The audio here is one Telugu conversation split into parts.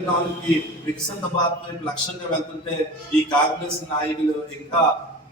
నాలుగుకి వికసిత భారత్ వైపు లక్ష్యంగా వెళ్తుంటే ఈ కాంగ్రెస్ నాయకులు ఇంకా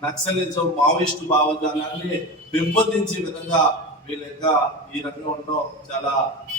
నక్సలిజం మావోయిస్టు భావజాలాన్ని పెంపొందించే విధంగా వీళ్ళు ఇంకా ఈ రంగంలో ఉండడం చాలా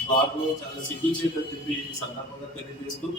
దారుణం, చాలా సిగ్గుచేటు అని చెప్పి ఈ సందర్భంగా తెలియజేస్తూ,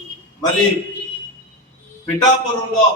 మరి పిఠాపురంలో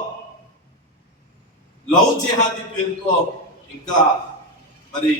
లవ్ జిహాదీ పేరుతో ఇంకా మరి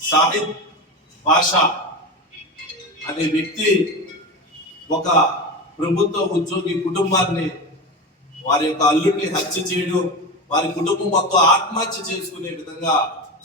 సాహిద్ బాషా అనే వ్యక్తి ఒక ప్రభుత్వ ఉద్యోగి కుటుంబాన్ని, వారి యొక్క అల్లుడిని హత్య చేయడం, వారి కుటుంబం మొత్తం ఆత్మహత్య చేసుకునే విధంగా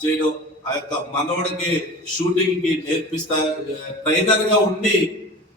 చేయడం, ఆ యొక్క మనవడికి షూటింగ్ కి నేర్పిస్తా ట్రైనర్ గా ఉండి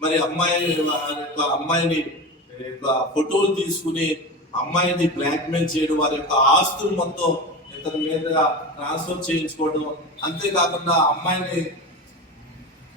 మరి అమ్మాయిని ఫోటోలు తీసుకుని అమ్మాయిని బ్లాక్ మెయిల్ చేయడం, వారి యొక్క ఆస్తులు మొత్తం ఇతని మీద ట్రాన్స్ఫర్ చేయించుకోవడం, అంతేకాకుండా అమ్మాయిని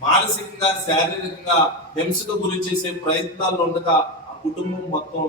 మానసికంగా శారీరకంగా హింసకు గురి చేసే ప్రయత్నాలు ఉండగా ఆ కుటుంబం మొత్తం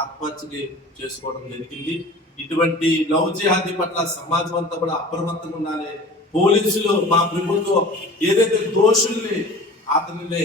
ఆత్మహత్య చేసుకోవడం జరిగింది. ఇటువంటి లవ్ జిహాదీ పట్ల సమాజం అంతా కూడా అప్రమత్తంగా ఉండాలి. పోలీసులు, మా ప్రభుత్వం ఏదైతే దోషుల్ని, అతనిని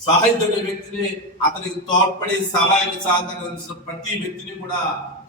సాహిద్ అనే వ్యక్తిని, అతనికి తోడ్పడి సహాయక సహకరించిన ప్రతి వ్యక్తిని కూడా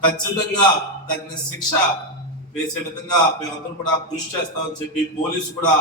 ఖచ్చితంగా తగిన శిక్ష వేసే విధంగా మేమందరం కూడా కృషి చేస్తామని చెప్పి పోలీసు కూడా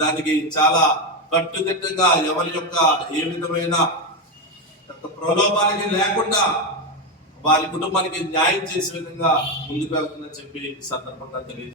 దానికి చాలా కట్టుదిట్టంగా ఎవరి యొక్క ఏ విధమైన ప్రలోభాలకి లేకుండా వారి కుటుంబానికి న్యాయం చేసే విధంగా ముందుకు వెళ్తుందని చెప్పి సందర్భంగా తెలియదు.